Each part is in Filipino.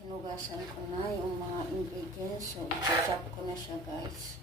Sinugasan ko na yung mga ingredients. So, i-chop ko na siya, guys.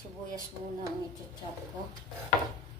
Sibuyas muna ang i-chop ko.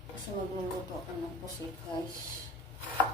Kasi magluluto ako ng pusit, guys.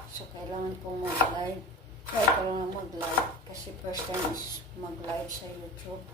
So, kailangan kong mag-live. Try ko lang mag-live. Kasi first time is mag-live sa YouTube.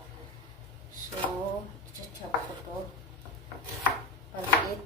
So, i-chop ko to. Paliit.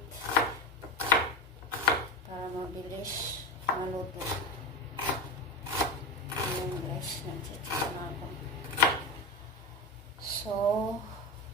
Para mabilis maluto. Ayan, guys. Nag-chop na ako. So,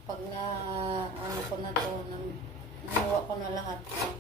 pag ano ko na to, nahiwa ko na lahat ko.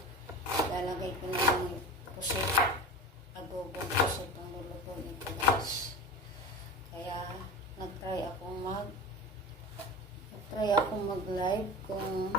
Lalagay ko na yung pusit. Adobong pusit ang luluto nito, guys. Kaya, nag-try akong mag-live kung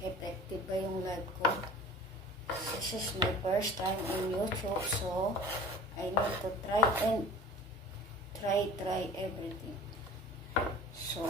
effective ba yung live ko. This is my first time in YouTube, so I need to try and try everything. So,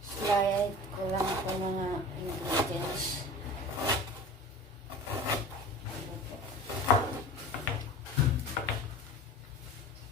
slide ko lang po mga ingredients.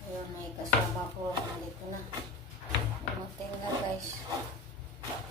Ayan, may kasama ko. Nandito na. Umating na, guys.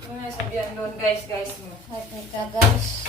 Ano na sabihan doon, guys mo. Hi, Mika, guys.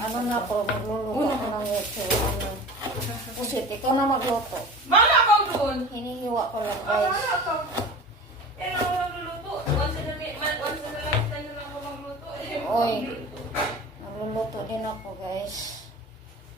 Ano na po, magluluto ko ng YouTube. Pusit, ikaw na magluto. Mana ka doon? Hinihiwa ko lang, Mana guys. ka? Eh, ano magluluto? Once in a lifetime na lang ako magluto. Oy, nagluluto din ako, guys.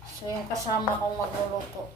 So, yung kasama kong magluluto.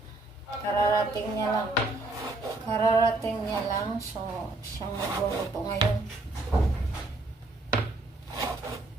Kararating niya lang. So, siyang magluluto ngayon.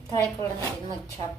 Try ko lang din mag-chop.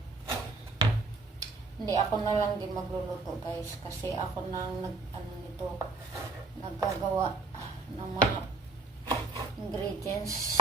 Hindi, ako na lang din magluluto, guys. Kasi ako nang naggagawa ng mga ingredients.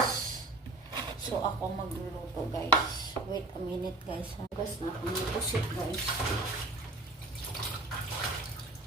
So, ako magluluto, guys. Wait a minute, guys. Guys, na ako pusit, guys.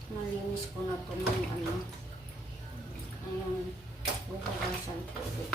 Malinis ko na po ng ayun, bukasan ko ulit.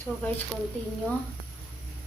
So guys, continue.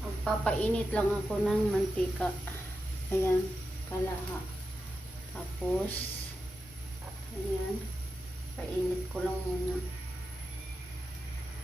Magpapainit lang ako ng mantika. Ayan, kalaha. Tapos, ayan, painit ko lang muna.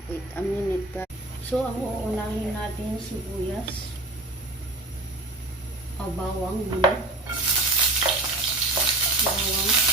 Wait a minute, guys. So, ang uunahin natin sibuyas. O, bawang muna. Bawang.